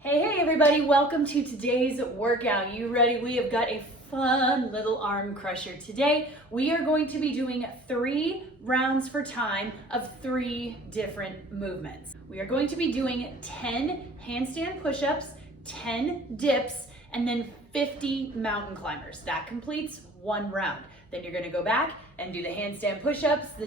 Hey everybody, welcome to today's workout. You ready? We have got a fun little arm crusher. Today, we are going to be doing 3 rounds for time of 3 different movements. We are going to be doing 10 handstand push-ups, 10 dips, and then 50 mountain climbers. That completes 1 round. Then you're gonna go back and do the handstand push-ups, the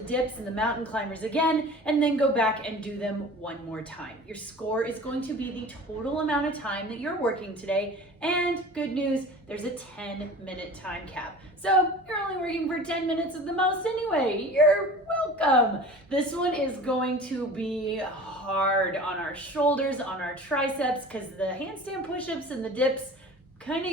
dips, and the mountain climbers again, and then go back and do them 1 more time. Your score is going to be the total amount of time that you're working today, and good news, there's a 10-minute time cap. So you're only working for 10 minutes at the most anyway. You're welcome. This one is going to be hard on our shoulders, on our triceps, because the handstand push-ups and the dips kind of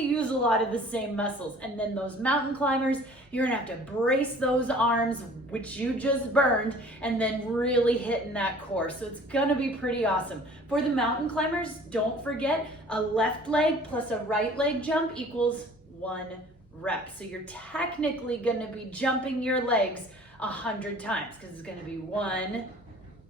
use a lot of the same muscles. And then those mountain climbers, you're gonna have to brace those arms, which you just burned, and then really hitting that core. So it's gonna be pretty awesome. For the mountain climbers, don't forget a left leg plus a right leg jump equals 1 rep. So you're technically gonna be jumping your legs 100 times because it's gonna be 1,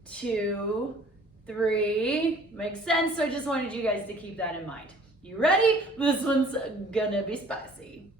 2, 3. Makes sense? So I just wanted you guys to keep that in mind. You ready? This one's gonna be spicy.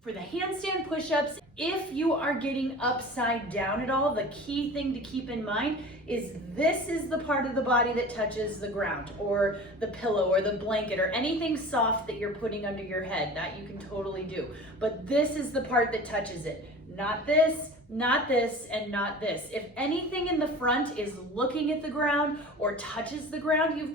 For the handstand push-ups, if you are getting upside down at all, the key thing to keep in mind is this is the part of the body that touches the ground or the pillow or the blanket or anything soft that you're putting under your head. That you can totally do. But this is the part that touches it. Not this, not this, and not this. If anything in the front is looking at the ground or touches the ground, you've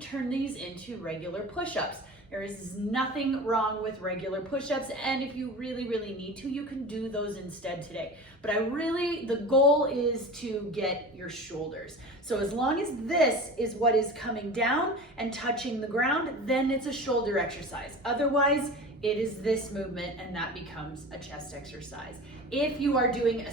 turned these into regular push-ups. There is nothing wrong with regular push-ups, and if you really need to, you can do those instead today. But the goal is to get your shoulders. So as long as this is what is coming down and touching the ground, then it's a shoulder exercise. Otherwise, it is this movement, and that becomes a chest exercise. If you are doing a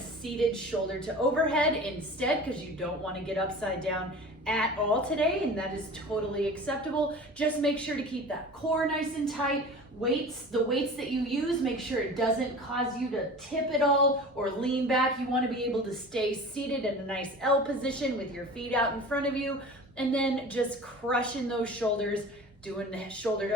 seated shoulder to overhead instead, because you don't want to get upside down at all today, and that is totally acceptable, just make sure to keep that core nice and tight. The weights that you use, make sure it doesn't cause you to tip at all or lean back. You want to be able to stay seated in a nice L position with your feet out in front of you, and then just crushing those shoulders, doing the shoulder to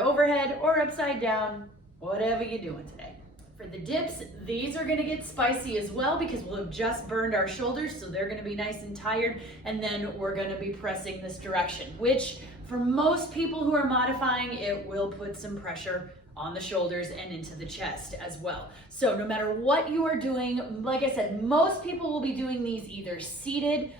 overhead or upside down, whatever you're doing today. For the dips, these are gonna get spicy as well because we'll have just burned our shoulders, so they're gonna be nice and tired, and then we're gonna be pressing this direction, which for most people who are modifying, it will put some pressure on the shoulders and into the chest as well. So no matter what you are doing, like I said, most people will be doing these either seated,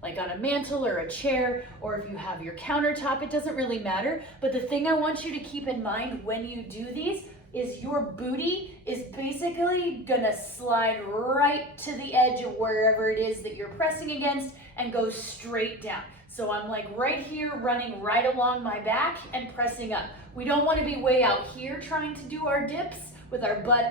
like on a mantle or a chair, or if you have your countertop, it doesn't really matter. But the thing I want you to keep in mind when you do these is your booty is basically gonna slide right to the edge of wherever it is that you're pressing against and go straight down. So I'm like right here running right along my back and pressing up. We don't want to be way out here trying to do our dips with our butt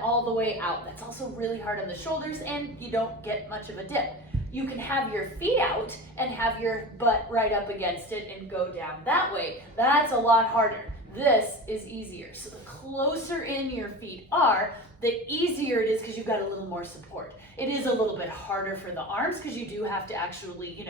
all the way out. That's also really hard on the shoulders and you don't get much of a dip. You can have your feet out and have your butt right up against it and go down that way. That's a lot harder. This is easier. So the closer in your feet are, the easier it is because you've got a little more support. It is a little bit harder for the arms because you do have to actually,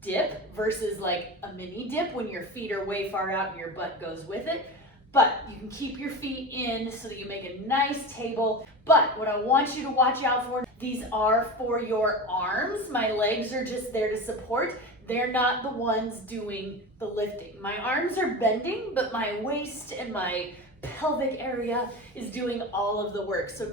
dip versus like a mini dip when your feet are way far out and your butt goes with it. But you can keep your feet in so that you make a nice table. But what I want you to watch out for, these are for your arms. My legs are just there to support. They're not the ones doing the lifting. My arms are bending, but my waist and my pelvic area is doing all of the work. So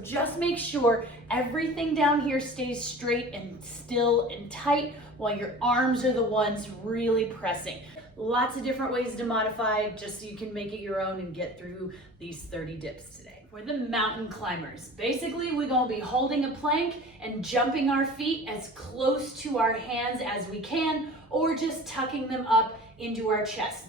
just make sure everything down here stays straight and still and tight while your arms are the ones really pressing. Lots of different ways to modify just so you can make it your own and get through these 30 dips today. For the mountain climbers, basically we're gonna be holding a plank and jumping our feet as close to our hands as we can, or just tucking them up into our chest.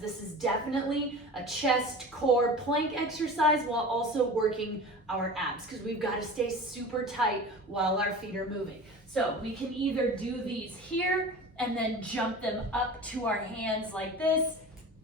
This is definitely a chest core plank exercise while also working our abs because we've got to stay super tight while our feet are moving. So we can either do these here and then jump them up to our hands like this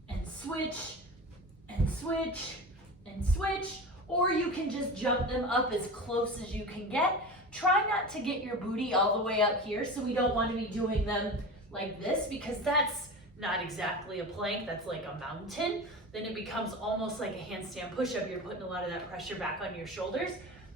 and switch and switch and switch, or you can just jump them up as close as you can get. Try not to get your booty all the way up here, so we don't want to be doing them like this because that's not exactly a plank, that's like a mountain. Then it becomes almost like a handstand push-up. You're putting a lot of that pressure back on your shoulders.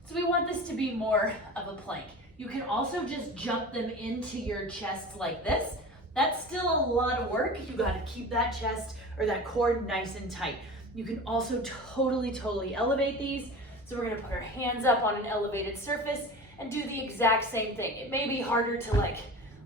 So we want this to be more of a plank. You can also just jump them into your chest like this. That's still a lot of work. You gotta keep that chest or that core nice and tight. You can also totally elevate these. So we're gonna put our hands up on an elevated surface and do the exact same thing. It may be harder to like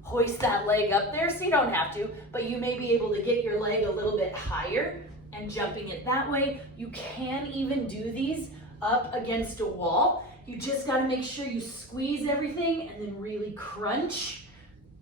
hoist that leg up there, so you don't have to, but you may be able to get your leg a little bit higher and jumping it that way. You can even do these up against a wall. You just gotta make sure you squeeze everything and then really crunch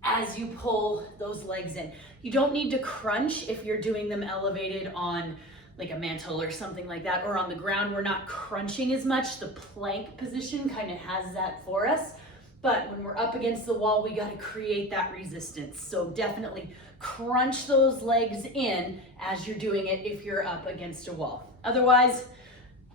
as you pull those legs in. You don't need to crunch if you're doing them elevated on like a mantle or something like that, or on the ground. We're not crunching as much. The plank position kind of has that for us. But when we're up against the wall, we got to create that resistance. So definitely crunch those legs in as you're doing it if you're up against a wall. Otherwise,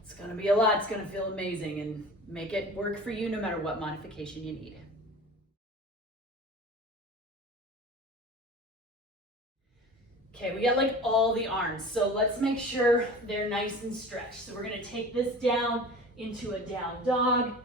it's going to be a lot. It's going to feel amazing and make it work for you no matter what modification you need. Okay, we got like all the arms, so let's make sure they're nice and stretched. So we're gonna take this down into a down dog,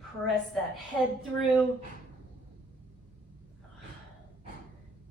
press that head through.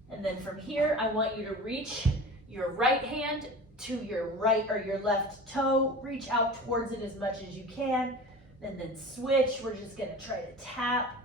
And then from here, I want you to reach your right hand to your right or your left toe, reach out towards it as much as you can, and then switch. We're just gonna try to tap,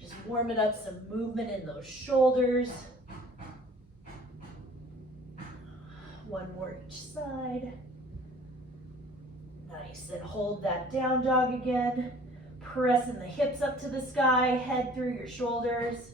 just warming up some movement in those shoulders. One more each side. Nice, and hold that down dog again. Pressing the hips up to the sky, head through your shoulders.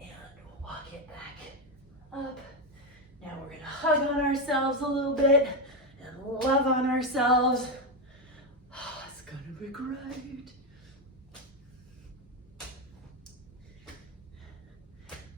And walk it back up. Now we're gonna hug on ourselves a little bit and love on ourselves. Oh, it's gonna be great.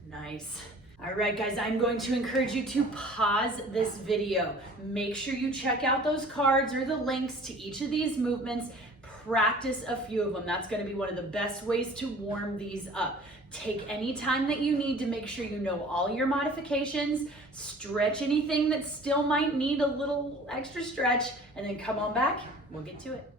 Nice. All right, guys, I'm going to encourage you to pause this video. Make sure you check out those cards or the links to each of these movements. Practice a few of them. That's going to be one of the best ways to warm these up. Take any time that you need to make sure you know all your modifications, stretch anything that still might need a little extra stretch, and then come on back. We'll get to it.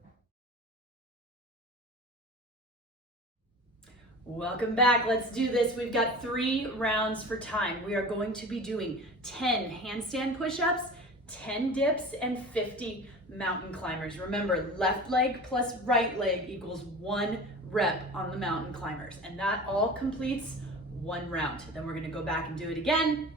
Welcome back. Let's do this. We've got 3 rounds for time. We are going to be doing 10 handstand push-ups, 10 dips, and 50 mountain climbers. Remember, left leg plus right leg equals 1 rep on the mountain climbers, and that all completes 1 round. Then we're going to go back and do it again,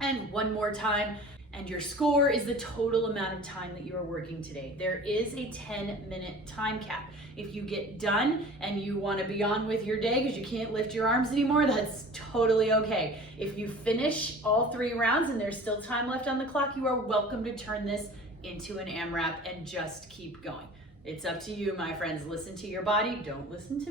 and 1 more time. And your score is the total amount of time that you are working today. There is a 10-minute time cap. If you get done and you want to be on with your day because you can't lift your arms anymore, that's totally okay. If you finish all 3 rounds and there's still time left on the clock, you are welcome to turn this into an AMRAP and just keep going. It's up to you, my friends. Listen to your body. Don't listen to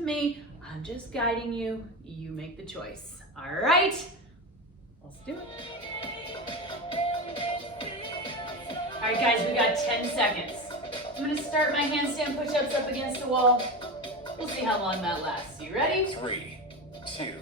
me. I'm just guiding you. You make the choice. All right, let's do it. All right, guys, we got 10 seconds. I'm gonna start my handstand push-ups up against the wall. We'll see how long that lasts. You ready? 3, 2,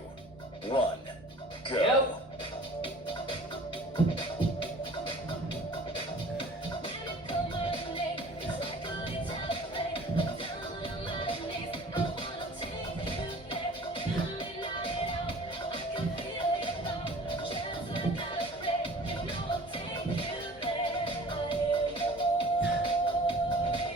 1, go.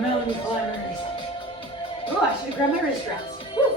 Mountain climbers. Oh, I should have grabbed my wrist straps. Woo.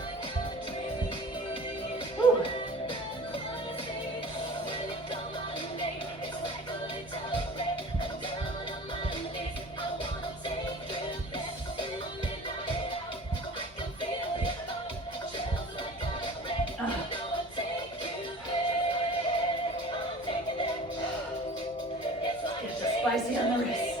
spicy on the wrist.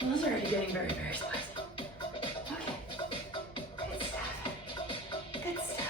Those are already getting very, very spicy. Okay. Good stuff. Good stuff.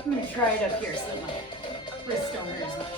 I'm going to try it up here so my wrists don't hurt as much.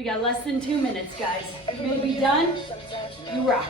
We got less than 2 minutes, guys. You may be done, you rock.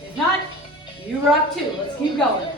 If not, you rock too. Let's keep going.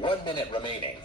One minute remaining.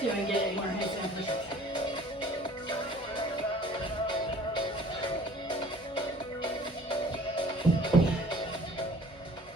See if I can get any more handstand push-ups.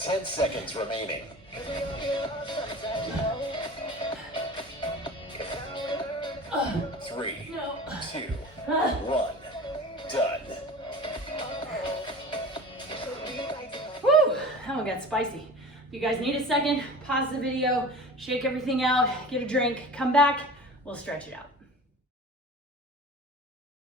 Ten seconds remaining. Three, No. 2, 1. Done. Woo! That one got spicy. If you guys need a second, pause the video, shake everything out, get a drink, come back, we'll stretch it out.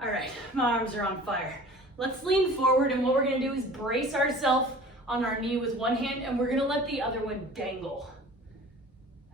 All right, my arms are on fire. Let's lean forward, and what we're gonna do is brace ourselves on our knee with one hand, and we're gonna let the other one dangle.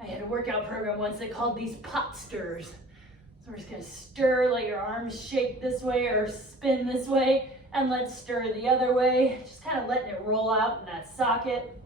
I had a workout program once that called these pot stirrers. So we're just gonna stir, let your arms shake this way or spin this way, and let's stir the other way. Just kind of letting it roll out in that socket.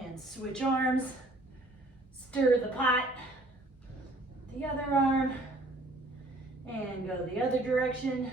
And switch arms, stir the pot, the other arm, and go the other direction.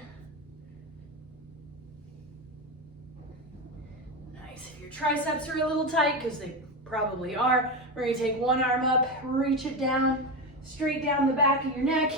Nice. If your triceps are a little tight, because they probably are, we're gonna take one arm up, reach it down, straight down the back of your neck,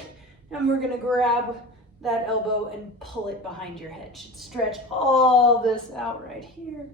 and we're gonna grab that elbow and pull it behind your head. Should stretch all this out right here.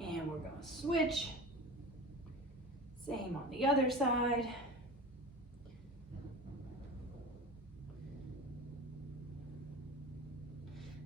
And we're gonna switch. Same on the other side.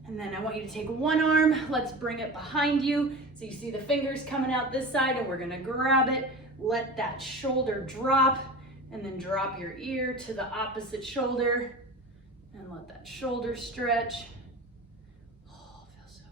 And then I want you to take one arm, let's bring it behind you. So you see the fingers coming out this side, and we're gonna grab it, let that shoulder drop, and then drop your ear to the opposite shoulder, and let that shoulder stretch. Oh, feels so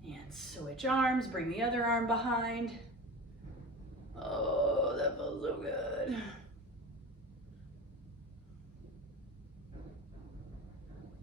good. And switch arms, bring the other arm behind. Oh, that feels so good.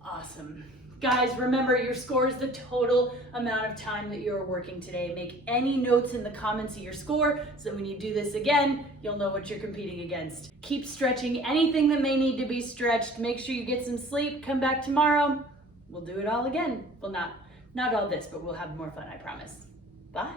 Awesome. Guys, remember your score is the total amount of time that you're working today. Make any notes in the comments of your score so when you do this again, you'll know what you're competing against. Keep stretching anything that may need to be stretched. Make sure you get some sleep. Come back tomorrow. We'll do it all again. Well, not all this, but we'll have more fun, I promise. Bye.